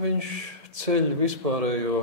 Viņš ceļ vispārējo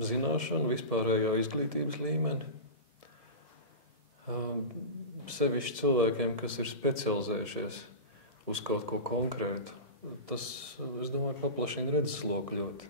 zināšanu, vispārējo izglītības līmeni. Sevišķi cilvēkiem, kas ir specializējušies uz kaut ko konkrētu. Tas, es domāju, paplašina redzesloku ļoti.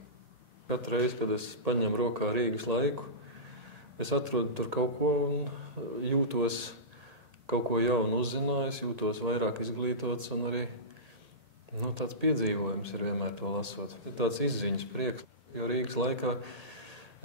Katru reizi, kad es paņemu rokā Rīgas laiku, es atrodu tur kaut ko un jūtos kaut ko jaunu uzzinājis, jūtos vairāk izglītots un arī tāds piedzīvojums ir vienmēr to lasot. Ir tāds izziņas prieks, jo Rīgas laikā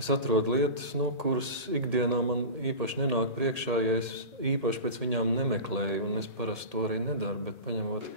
es atrodu lietas, kuras ikdienā man īpaši nenāk priekšā, ja es īpaši pēc viņām nemeklēju, un es parasti to arī nedaru, bet paņemot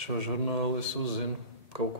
šo žurnālu, es uzzinu kaut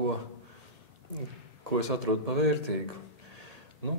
ko es atrodu pa vērtīgu.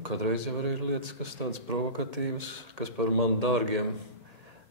Kādreiz jau arī ir lietas, kas tādas provokatīvas, kas par man dārgiem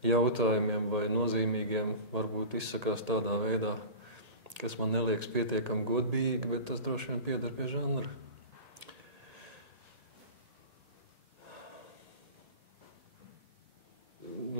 jautājumiem vai nozīmīgiem varbūt izsakās tādā veidā, kas man neliekas pietiekami godbīgi, bet tas droši vien pieder pie žanra.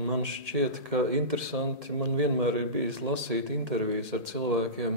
Man šķiet, ka interesanti man vienmēr ir bijis lasīt intervijas ar cilvēkiem,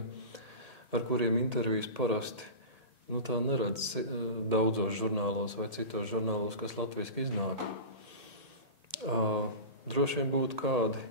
ar kuriem intervijas parasti tā neredz daudzos žurnālos vai citos žurnālos, kas latviski iznāk. Droši vien būtu kādi,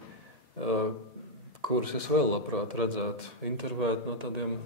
kurus es vēl labprāt redzētu intervēt no tādiem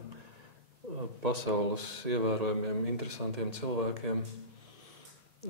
pasaules ievērojumiem, interesantiem cilvēkiem,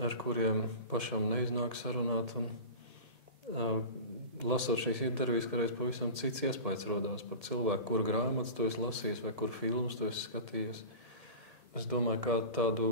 ar kuriem pašam neiznāk sarunāt. Lasot šīs intervijas, kādreiz pavisam cits iespējas rodās par cilvēku, kuru grāmatas to es lasījis vai kuru filmus to es skatījis. Es domāju, kā tādu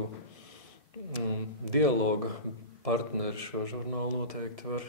dialoga partneri šo žurnālu noteikti var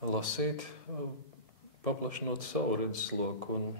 lasīt, paplašinot savu redzesloku un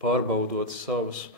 pārbaudot savus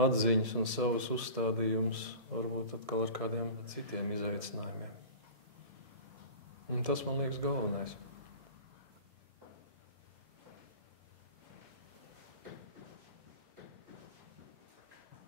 atziņas un savus uzstādījumus, varbūt atkal ar kādiem citiem izaicinājumiem. Un tas man liekas galvenais.